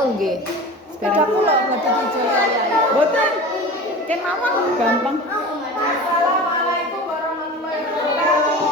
Oh nggih. Sepeda kula Batu Hijau ya. Boten. Ken mawon gampang. Assalamualaikum warahmatullahi wabarakatuh.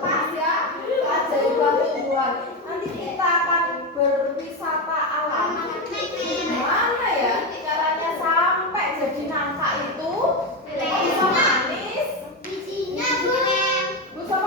Pas ya, keajaiban Tuhan. Nanti kita akan berwisata alam. Gimana ya caranya sampai jadi nangka itu bisa manis?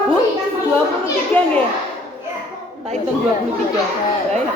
Bu, 23 nggih. Tak hitung 23. Baik.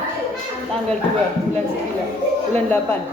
Tanggal 2 bulan 9. Bulan 8.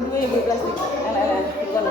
Duwe ibu plastik. Elek-elek. Bukan.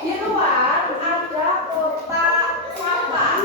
Di luar ada kotak sampah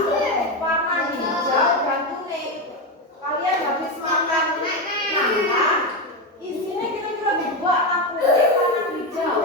warna hijau dan kuning. Kalian habis makan nangka, isinya kira-kira dibuat kuning warna hijau.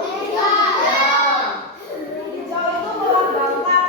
Hijau itu melambangkan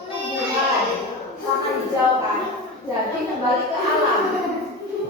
tumbuhan warna hijau kan. Jadi kembali ke alam.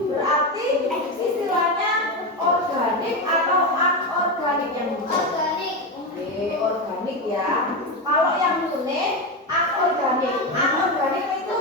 Berarti istilahnya organik atau anorganik yang organik. Oke, organik ya. Kalau yang kuning anorganik. Anorganik itu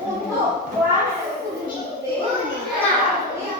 untuk plastik,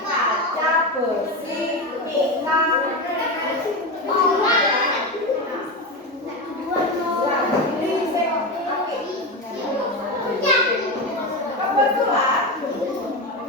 kaca, besi, ikan. Kebetulan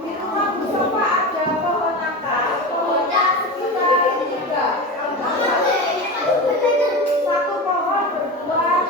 di rumah Mustafa ada pohon nangka, pohonnya sekitar 3. Satu pohon berbuah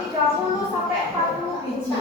30 sampai 40 biji.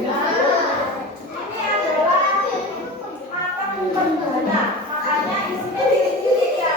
Nah, ini adalah makan perdana, makanya isinya cilik-cilik ya.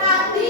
Nanti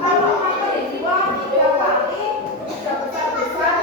kalau makan buah 3 kali sudah besar-besar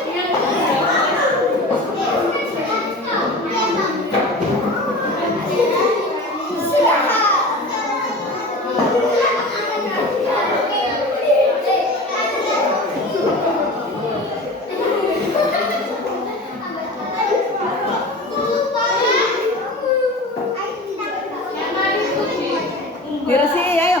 Diresiki ayo.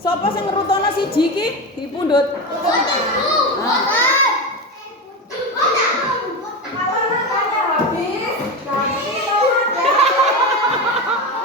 Sopo sing ngerutono siji iki dipundhut. Ah. Kalau nangkanya habis, nanti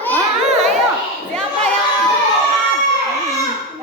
Ayo, siapa yang mau?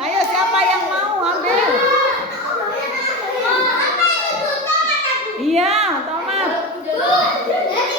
Ayo, siapa yang mau ambil? Iya, tomat.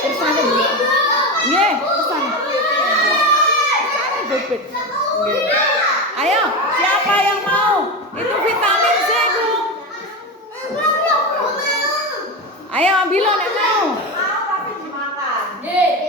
Kesana dulu. Nggih, kesana. Kesana jepit. Nggih. Ayo, siapa yang mau? Itu vitamin C, Bu. Ayo ambil nek mau. tapi dimakan.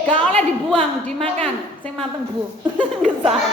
Gak oleh dibuang, dimakan. Sing mateng, Bu. Kesana.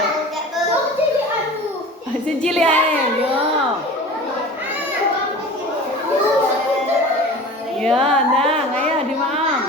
Sing cilik ae, yo. Ya, nah, ayo dimakan.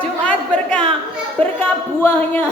Jumat berkah buahnya.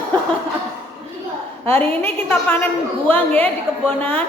Hari ini kita panen buah ya di kebonan.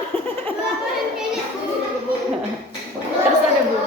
Terus ada Bu.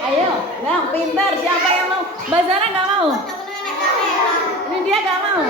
Ayo, Bang, pintar. Siapa yang mau? Mbak Zara nggak mau? Ini dia nggak mau.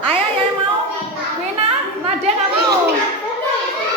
Ayo, yang mau? Vina, Nadia nggak mau.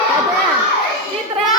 Ada. Citra,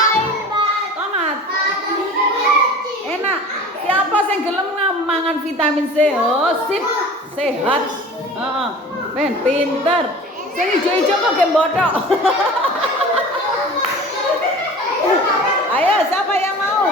tomat. Enak. Siapa yang gelem mangan vitamin C? Oh, sip. Sehat. Heeh. Men, pintar. Sing ijo-ijo kok ge bothok. Ayo, siapa yang mau?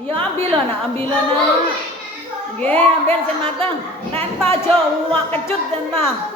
Ya ambil nak. Nggih, ambil sing mateng. Nek entar aja wak kecut entar.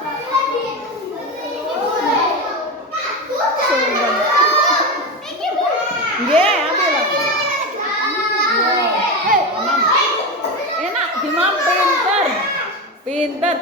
Nggih, ambil. Enak, dimam pinter.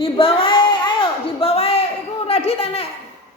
Dibawae, ayo dibawae iku ready ta nek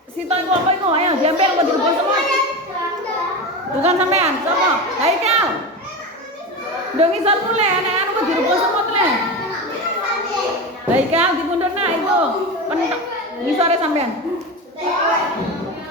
sito iku apa iku? Ayo diambil apa direbus semua? Bukan sampean, sapa? Haikal. Ndong isor mulai anak anu kok direbus semut le. Haikal dipundhutna iku. Pentok ngisore sampean.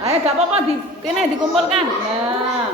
Ayo gak apa-apa di kene dikumpulkan. Nah.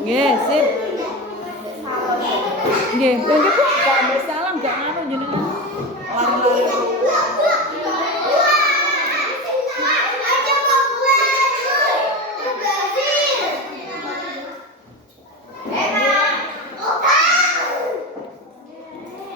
Nggih, sip. Nggih, nggih Bu, gak ambil salam gak nganu jenengan. Lari-lari.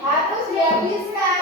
Harus dihabiskan.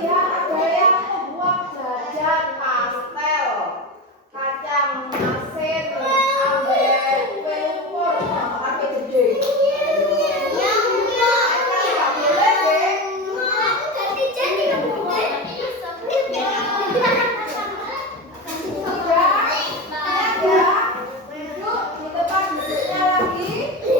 Lihat ada yang buat jajan pastel, kacang asin, ambek kue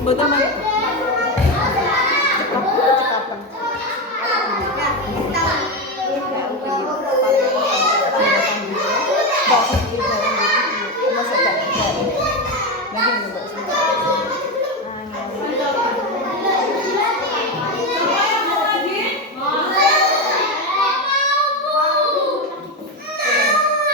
Betul mas.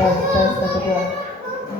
Tes kedua.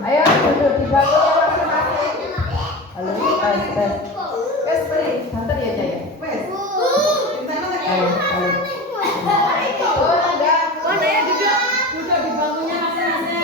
Ayo duduk di bangkunya masing-masing. Halo, tes. Wes beri, santai ya Jaya. Wes. Ayo. Oh, enggak. Mana ya duduk di bangkunya masing-masing.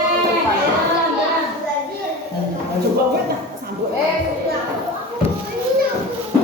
Coba wena sambut.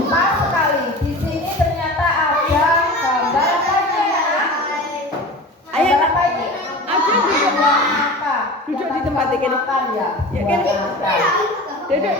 Pas sekali. Di sini ternyata ada gambar apa ini ya? Ayo, Gambar apa ini? Aja duduk. Duduk di tempat ini. Makan ya. Ya kan? Duduk.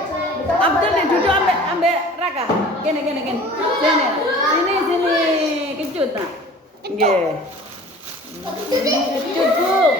Abdul nih duduk ambek Raka. Gini. Sini. Kecut tak? Nggih. Kecut, Bu.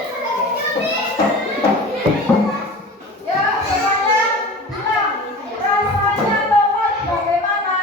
Ya, semuanya bilang rasanya tomat bagaimana?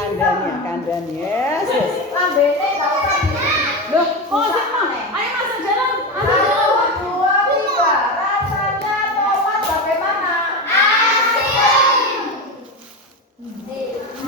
Kandang, Yesus. Lambene gak usah di. Loh, sik mah. Ayo masuk jalan. Satu, dua, tiga. Rasanya tomat bagaimana?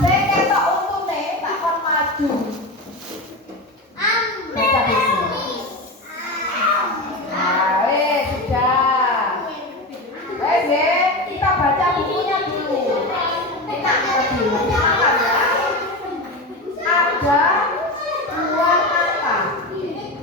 Saya ketok untune tak kon maju. Baca di sini. Nah, sudah. Kita baca bukunya dulu. Kita dulu. Makan ya. Ada dua nangka.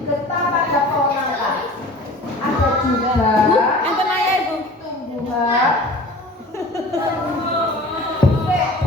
Getah pada pohon nangka. Ada juga Enten air, Bu. tumbuhan.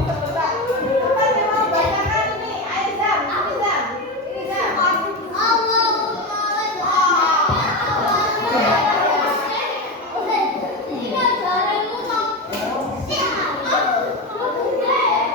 Sebentar. Kita mau bacakan ini. Ayo Zam. Ini Zam.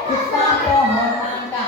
Getah pohon nangka.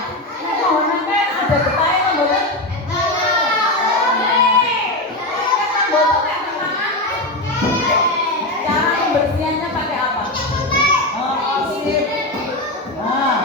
Pohon nangka ada getahnya kan, Bu? Cara pembersihannya pakai apa? Oh, sip. Nah.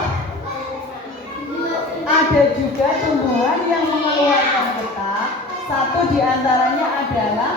Ada juga tumbuhan yang mengeluarkan getah. Satu di antaranya adalah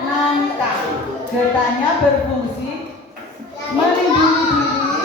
nangka. Getahnya berfungsi melindungi diri.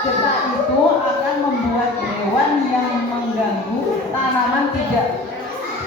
Getah itu akan membuat hewan yang mengganggu tanaman tidak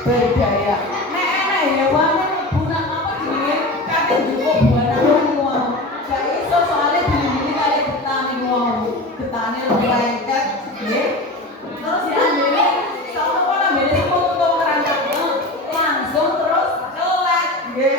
berdaya. Nek enak hewannya guna apa sih? Kate cukup buat tanaman wong. Gak iso soalnya dilindungi kali getah niku. Getahnya lengket, nggih. Terus diambil sama pola mbene foto kerangka langsung terus kelek, nggih.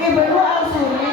Ibnu Al-Suri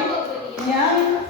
yang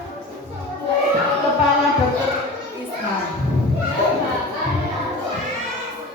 kepala dokter Islam.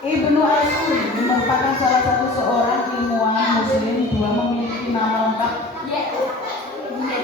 Ibnu Al-Suri merupakan salah satu seorang ilmuwan muslim dua memiliki nama lengkap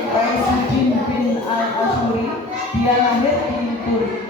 Raisuddin bin Al-Ashuri. Dia lahir di Turki,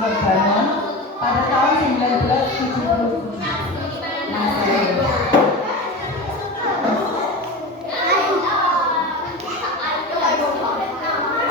Lebanon pada tahun 1977 Masehi.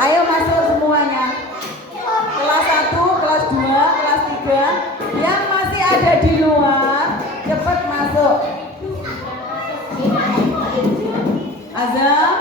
Ayo masuk semuanya. Kelas 1, kelas 2, kelas 3. Yang masih ada di luar, cepat masuk. Azam.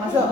Masuk.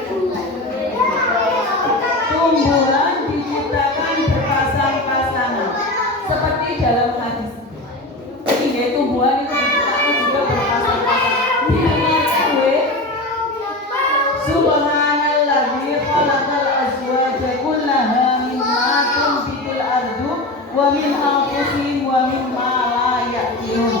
wa min anfusihim wa mimma la ya'qilun.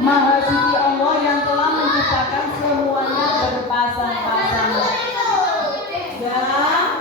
Maha suci Allah yang telah menciptakan semuanya berpasang-pasangan. Dan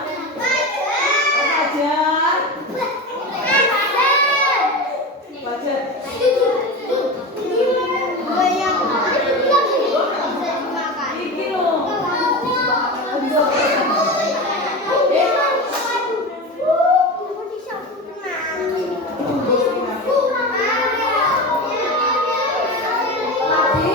Baca. Iki loh.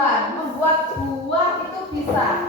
Membuat buah itu bisa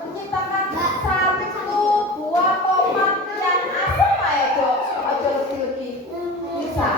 menciptakan satu buah tomat yang asam ya Dok, ojo lebih bisa.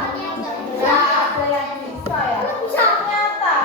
Nggak ada yang bisa ya. Ternyata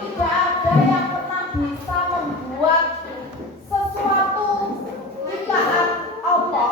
tidak ada yang pernah bisa membuat sesuatu di saat Allah.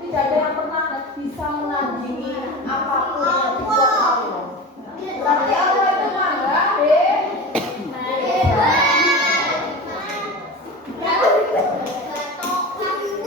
Tidak ada yang pernah bisa menandingi apapun yang dibuat Allah. Tapi Allah itu maha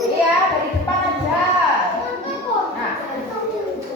iya, dari depan aja. Nah,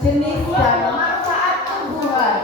jenis dan manfaat tumbuhan.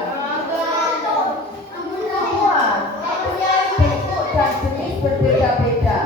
Tumbuhan mempunyai bentuk dan jenis berbeda-beda.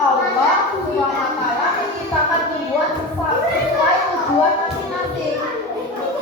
Allah SWT menciptakan tumbuhan sesuai tujuan masing-masing.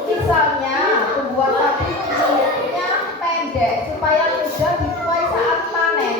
Misalnya, tumbuhan tadi bentuknya pendek supaya mudah dituai saat panen.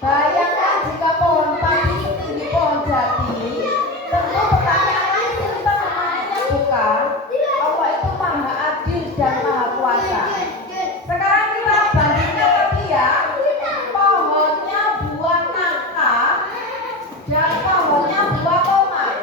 Bayangkan jika pohon padi setinggi pohon jati, tentu pertanyaannya kita menanyanya bukan? Allah itu maha adil dan maha kuasa. Sekarang kita bandingkan lagi ya, pohonnya buah nangka dan pohonnya buah tomat.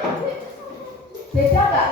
Beda nggak?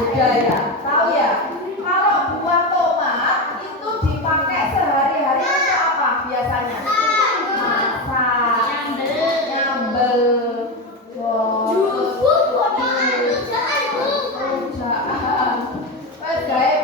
Beda ya. Tahu ya? Kalau buah tomat itu dipakai sehari-hari untuk apa biasanya?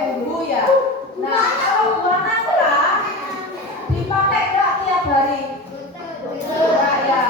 Bumbu ya. Nah, kalau buah nangka dipakai nggak tiap hari? Enggak ya.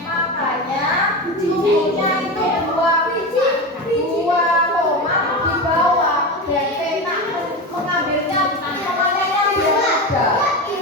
Makanya bumbunya itu buah tomat di bawah dan enak mengambilnya semuanya biar mudah.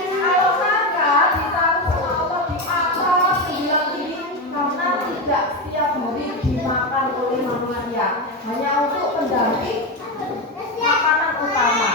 Kalau nangka ditaruh sama Allah di atas sembilan ini karena tidak setiap hari dimakan oleh manusia, hanya untuk pendamping makanan utama.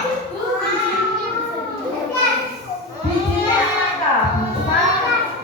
Bijinya nangka bisa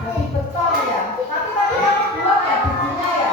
jadi beton ya. Tapi tadi kamu buat ya bijinya ya.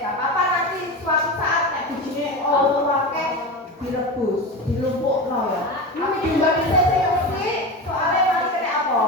Gak apa-apa, nanti suatu saat kayak bijinya Allah pakai direbus, dilumpukno ya. Tapi juga bisa sih soalnya mari kena apa?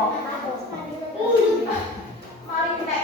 Mari kena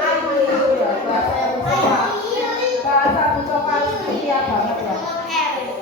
ayo ya bahasa Mustafa setia banget ya.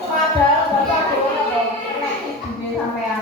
Padahal bapak boleh kena ibunya sampean.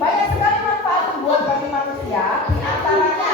Banyak sekali manfaat tumbuhan bagi manusia, di antaranya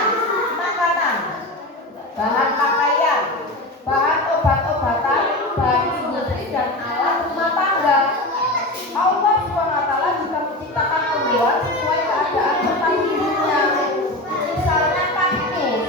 makanan, bahan pakaian, bahan obat-obatan, bahan industri dan alat rumah tangga. Allah SWT juga menciptakan tumbuhan sesuai keadaan tempat hidupnya. Misalnya kaktus.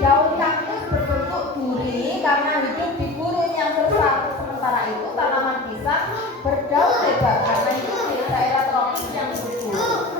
Daun kaktus berbentuk duri karena hidup di gurun yang gersang. Sementara itu tanaman pisang berdaun lebar karena hidup di daerah tropis yang subur.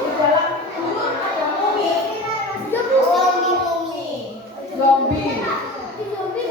Di dalam gurun ada mumi. Zombie.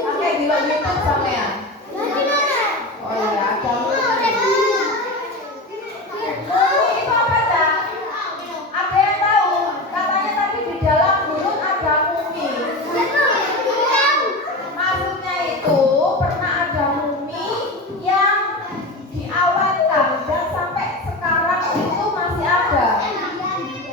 Oke, di YouTube sampean. Oh iya, ada mumi.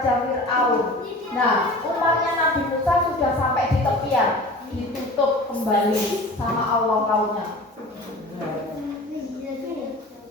Raja Fir'aun. Nah, umatnya Nabi Musa sudah sampai di tepian, ditutup kembali sama Allah lautnya.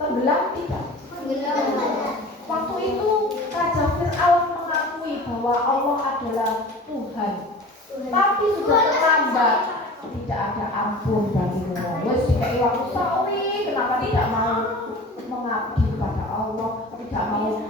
Tenggelam tidak? Waktu itu Raja Fir'aun mengakui bahwa Allah adalah Tuhan, tapi sudah terlambat. Tidak ada ampun bagimu. Wes dikai waktu sauri, kenapa tidak mau mengabdi pada Allah, tidak mau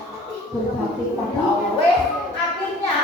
berbakti pada Allah. Wes akhirnya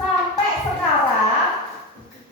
sampai sekarang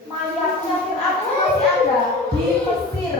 mayatnya Fir'aun masih ada di Mesir.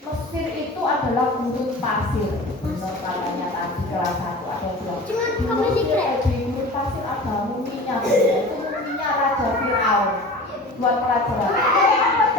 Mesir itu adalah gurun pasir. Benar katanya tadi kelas 1 ada bilang. Di gurun pasir ada muminya, itu muminya Raja Fir'aun. Buat pelajaran. Apa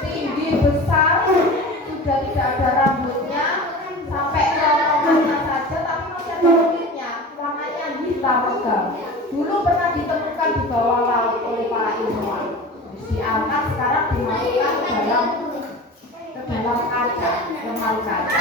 tinggi besar, sudah tidak ada rambutnya, sampai rombongannya saja, tapi masih ada kulitnya, warnanya hitam legam. Dulu pernah ditemukan di bawah laut oleh para ilmuwan. Diangkat sekarang dimasukkan ke dalam kaca, lemari kaca.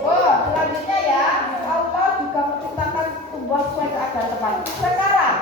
Oh, selanjutnya ya, Allah juga menciptakan tumbuhan sesuai keadaan tempat. Sekarang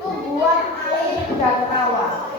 tumbuhan air dan rawa.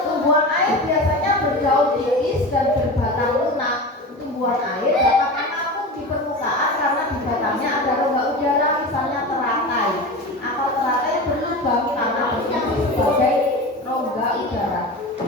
Tumbuhan air biasanya berdaun tipis dan berbatang lunak. Tumbuhan air dapat menampung di permukaan karena di batangnya ada rongga udara, misalnya teratai. Atau teratai berlubang karena berfungsi sebagai rongga udara.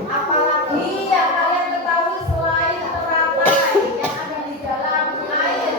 Apalagi yang kalian ketahui selain teratai yang ada di dalam air?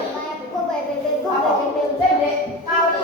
Apa? Dedek, kalian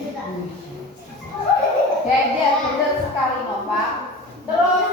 ya? Dedek, benar sekali Nova. Terus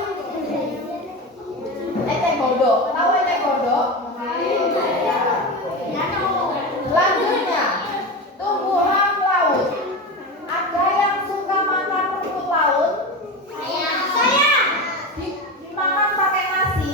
ecek godok, tahu ecek godok? Selanjutnya tumbuhan laut. Ada yang suka makan rumput laut? Dimakan pakai nasi?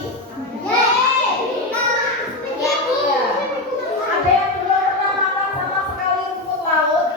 Ada yang belum pernah makan sama sekali rumput laut?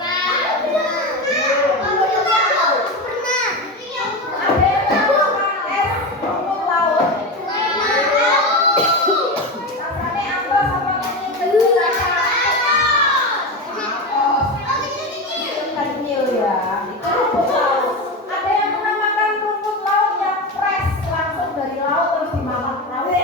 Ada yang pernah makan es rumput laut? Rasanya ampos apa kenyal? Kenyal ya. Itu rumput laut. Ada yang pernah makan rumput laut yang fresh langsung dari laut terus dimakan laut?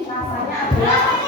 Rasanya adalah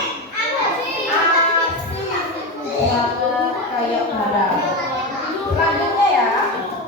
banget kayak garam. Selanjutnya ya,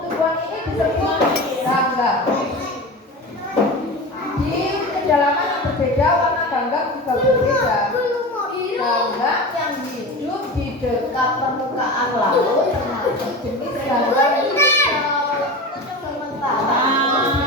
tumbuhan ini disebut ganggang. Di kedalaman yang berbeda, warna ganggang juga berbeda. Ganggang yang hidup di dekat permukaan laut termasuk jenis ganggang hijau. Sementara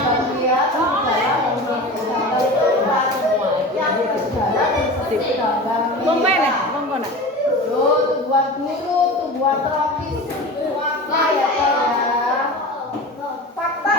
bagian dalam yang berjalan seperti ganggang merah. Tumbuhan guru, tumbuhan tropis, maka ya fakta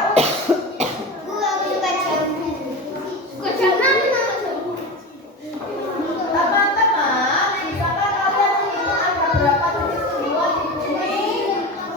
teman-teman, bisakah kalian menghitung ada berapa jenis tumbuhan di bumi?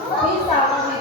Bisa menghitung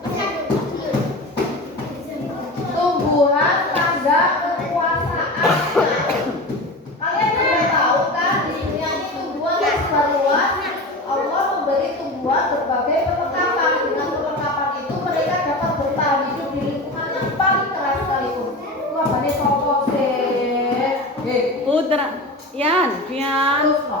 Putra. Yan, Yan. Terus no.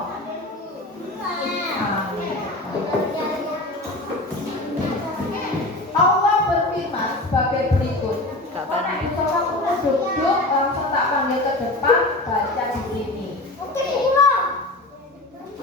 Allah berfirman sebagai berikut. Nek sholat kamu duduk langsung tak panggil ke depan, baca di sini.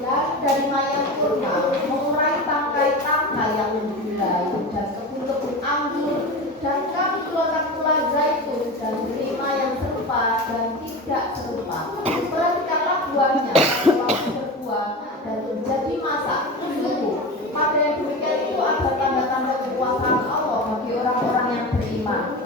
Dan dari mayang kurma mengurai tangkai-tangkai yang menggulai dan kebun-kebun anggur, dan kamu keluarkan pula zaitun dan delima yang serupa dan tidak serupa. Perhatikanlah buahnya waktu berbuah dan menjadi masak. Sungguh, pada yang demikian itu ada tanda-tanda kekuasaan Allah bagi orang-orang yang beriman.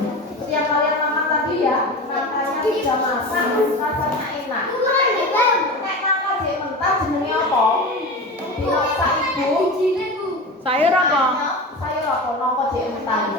Yang kalian makan tadi ya, katanya tidak masak, rasanya enak. Nek nangka jek mentah jenenge apa? Dimasak ibu. Sayur apa? Sayur apa? Nangka jek mentah.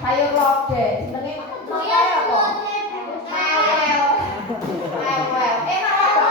Sayur lodeh. Jenenge nangka apa? Lewel. Lewel. Enak apa?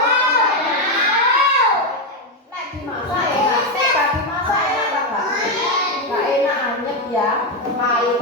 Nek dimasak enak. Nek gak dimasak enak apa? Gak enak anyep ya. Pahit.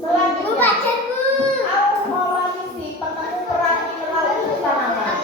Selanjutnya, Allah mewarisi penemu peran mineral untuk tanaman.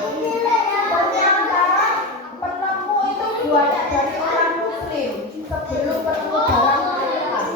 Ternyata penemu itu banyak dari orang Muslim sebelum penemu barang mineral.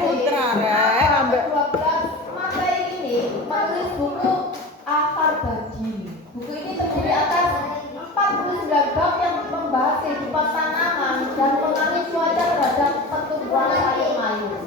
Putra, ambek 12 materi ini menulis buku Akar Bagi. Buku ini terdiri atas 49 bab yang membahas kehidupan tanaman dan pengaruh cuaca terhadap pertumbuhan sayur mayur.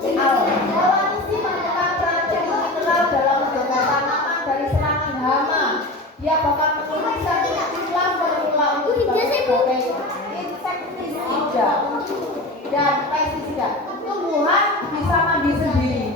Al-Qalanisi menemukan peran mineral dalam menjaga tanaman dari serangan hama. Dia bahkan menuliskan istilah formula untuk sebagai insektisida dan pestisida. Tumbuhan bisa mandi sendiri.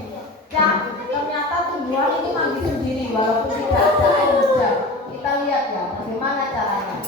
Ya, ternyata tumbuhan ini mandi sendiri walaupun tidak ada air hujan. Kita lihat ya bagaimana caranya.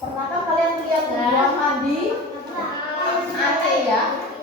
Pernahkah kalian lihat tumbuhan mandi? Aneh ya.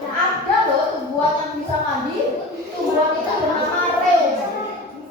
Ada loh tumbuhan yang bisa mandi. Tumbuhan itu bernama reum.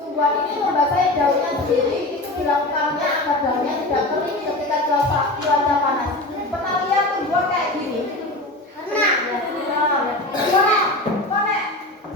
Tumbuhan ini membasahi daunnya sendiri. Itu dilakukannya agar daunnya tidak kering ketika cuaca panas. Pernah lihat tumbuhan kayak gini? Konek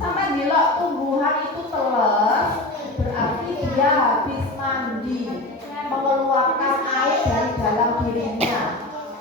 sampai gila tumbuhan itu teles, berarti dia habis mandi, mengeluarkan air dari dalam dirinya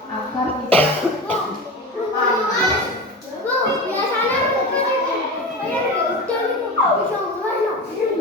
agar tidak panas.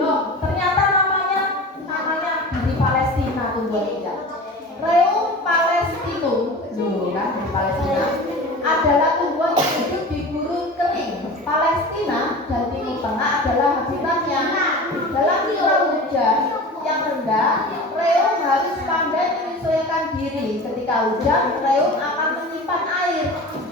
Loh, ternyata namanya dari Palestina tumbuhan ini. Reum palestinum, loh kan dari Palestina, adalah tumbuhan yang hidup di gurun kering. Palestina dan Timur Tengah adalah habitatnya. Dalam curah hujan yang rendah, reum harus pandai menyesuaikan diri. Ketika hujan, reum akan menyimpan air.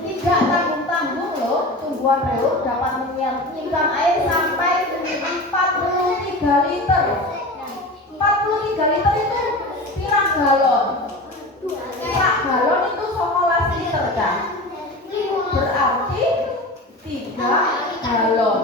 Tidak tanggung-tanggung loh, tumbuhan reum dapat menyimpan air sampai 43 liter. 43 liter itu pirang galon. Sak galon itu 19 liter kan? Berarti 3 galon.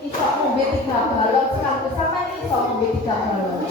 Iso ngombe 3 galon sekaligus sampai iso ngombe 3 galon.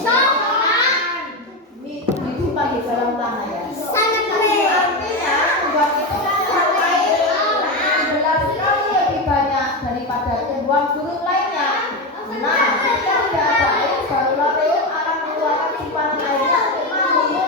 Ini disimpan di dalam tanah ya. Artinya tumbuhan itu sampai 11 kali lebih banyak daripada tumbuhan gurun lainnya. Nah, ketika tidak ada air, barulah reum akan mengeluarkan simpanan airnya untuk mandi.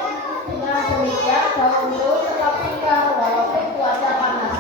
Dengan demikian, daun reum tetap segar walaupun cuaca panas.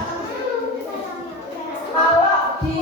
Kalau di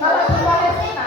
Palestina,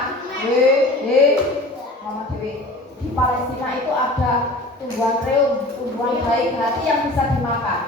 Mama Dewi, di Palestina itu ada tumbuhan reum, tumbuhan baik hati yang bisa dimakan.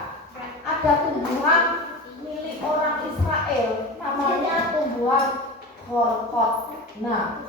Ada tumbuhan milik orang Israel, namanya tumbuhan horkot. Nah,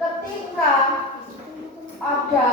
ketika ada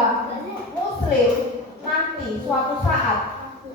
Muslim nanti suatu saat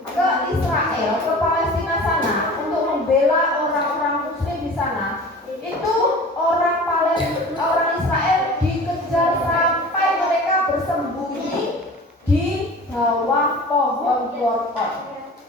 ke Israel, ke Palestina sana untuk membela orang-orang Muslim di sana, itu orang Israel dikejar sampai mereka bersembunyi di bawah pohon gorkot.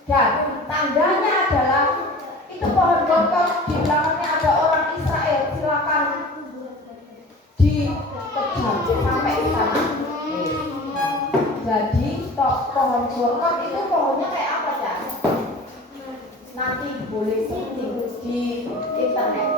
Dan tandanya adalah itu pohon gorkot di belakangnya ada orang Israel, silakan dikejar sampai di sana. Jadi pohon gorkot itu pohonnya kayak apa ya? Nanti boleh searching di di internet.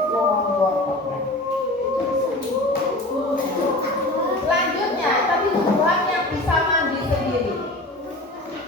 Selanjutnya, tapi tumbuhan yang bisa mandi sendiri.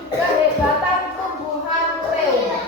Kehebatan tumbuhan reum.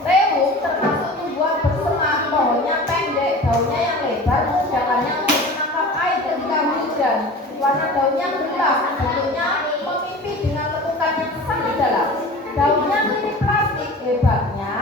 Reum termasuk tumbuhan bersemak, pohonnya pendek, daunnya yang lebar, kemudahannya untuk menangkap air ketika hujan. Warna daunnya gelap, bentuknya mengipit dengan lekukan yang sangat dalam. Daunnya mirip plastik, hebatnya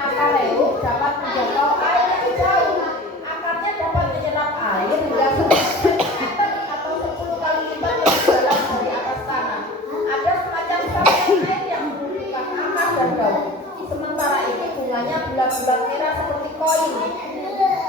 akar reum dapat menjangkau air yang jauh. Akarnya dapat menyerap air hingga 10 cm atau 10 kali lipat lebih dalam dari atas tanah. Ada semacam saluran air yang menghubungkan akar dan daun. Sementara ini bunganya bulat-bulat merah seperti koin.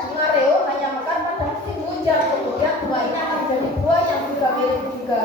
Bunga reum hanya mekar pada musim hujan, kemudian bunga ini akan menjadi buah yang juga mirip juga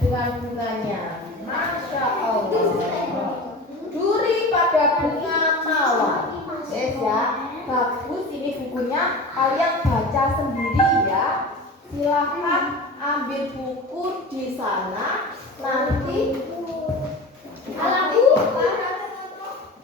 dengan bunganya. Masya Allah. Duri pada bunga mawar. Ya, bagus ini bukunya. Kalian baca sendiri ya. Silahkan ambil buku di sana. Nanti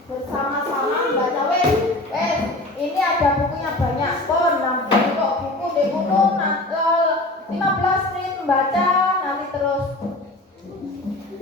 bersama-sama baca. Ini ada bukunya banyak. Pon, kok buku di gunung 15 menit membaca, nanti terus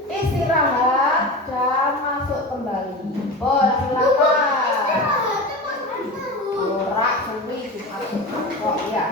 istirahat dan masuk kembali. Pon, silakan. Ora suwi kok ya.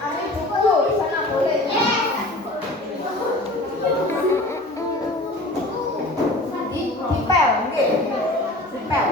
Ambil buku di sana boleh. Dipel, nggih. Dipel.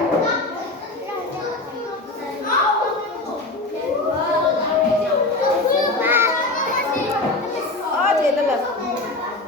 Oh, gitu loh.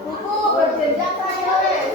Buku berjenjang saja wes.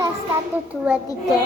Tes 1, 2, 3.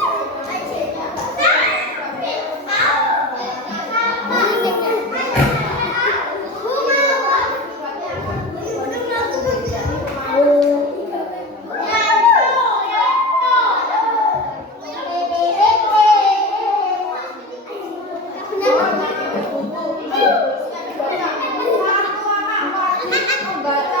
Membaca